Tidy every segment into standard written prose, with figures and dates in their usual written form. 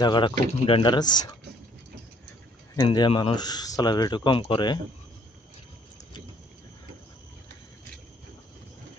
জায়গাটা খুব dangerous. India মানুষ চলাফেরা একটু কম করে।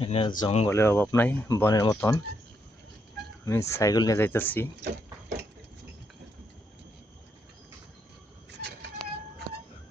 এখানে জঙ্গলের অভাব নাই, বনের মতন। আমি সাইকেল নিয়ে যাইতেছি।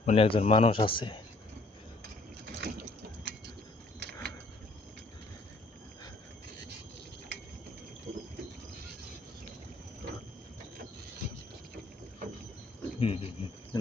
মানে একজন মানুষ আছে।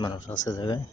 মানুষ আছে জায়গায়।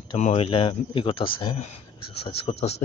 একটা মহিলা ই করতেছে, এক্সারসাইজ করতেছে।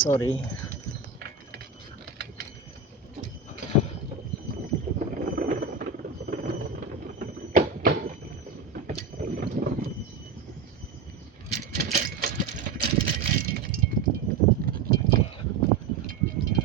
সরি।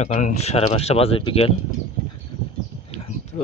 এখন 5:30 বাজে, বিকেল। তো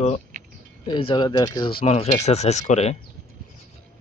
এই জায়গাতে কিছু মানুষ এক্সারসাইজ করে,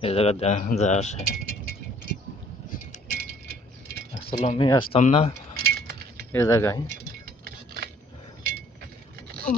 এই জায়গাতে যা আসে। আসলে আমি আসতাম না এই জায়গায়।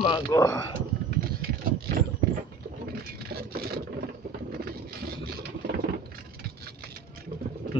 মা গো,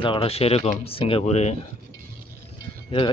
জায়গাটা সেরকম সিঙ্গাপুরে।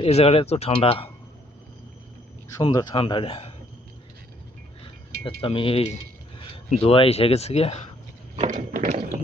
এই জায়গাটা এত ঠান্ডা, সুন্দর ঠান্ডা। আমি ধোয়া এসে গেছি গিয়ে,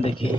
দেখি।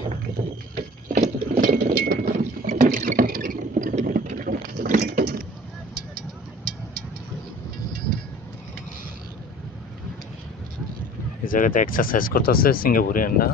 এই জায়গাতে এক্সারসাইজ করতেছে সিঙ্গাপুরিয়ানরা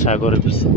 সাগরের পিছে।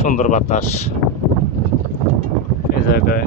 সুন্দর বাতাস এই জায়গায়।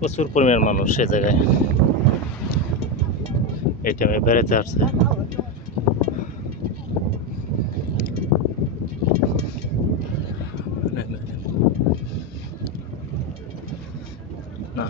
প্রচুর পরিমাণ মানুষ সে জায়গায় এই টাইমে বেড়াতে আসছে। না,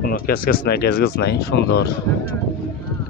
কোনো ক্যাচ নাই, গ্যাস নাই। সুন্দর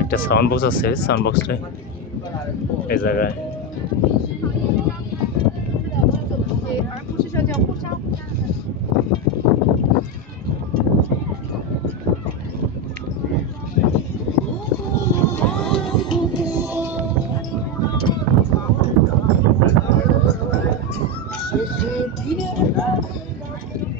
একটা সাউন্ড বক্স আছে, সাউন্ড বক্সটা এই জায়গায়।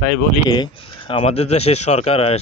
তাই বলি, আমাদের দেশের সরকার আর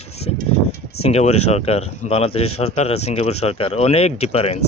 সিঙ্গাপুরের সরকার, বাংলাদেশের সরকার আর সিঙ্গাপুরের সরকার অনেক ডিফারেন্স।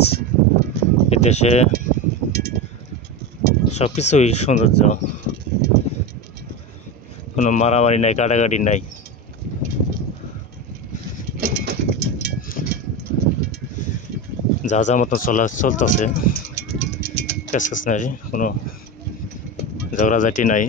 এ দেশে সব কিছুই সৌন্দর্য, কোনো মারামারি নাই, কাটাকাটি নাই। যা যা মতো চলতেছে, কাজ নাই, কোনো ঝগড়াঝাটি নাই।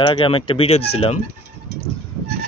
এর আগে আমি একটা ভিডিও দিছিলাম,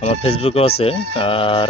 আমার ফেসবুকেও আছে আর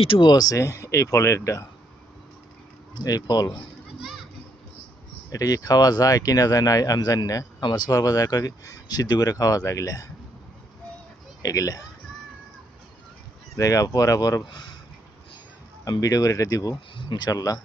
ইউটিউবেও আছে। এই ফলেরটা, এই ফল এটা কি খাওয়া যায় কিনা যায় না আমি জানি না। আমার সুপারভাইজার কয় সিদ্ধ করে খাওয়া যায় এগুলা জায়গা পর আমি ভিডিও করে এটা দিব ইনশাল্লাহ।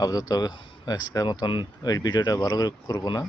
আপাতত আজকের মতন ওই ভিডিওটা ভালো করে করবো না।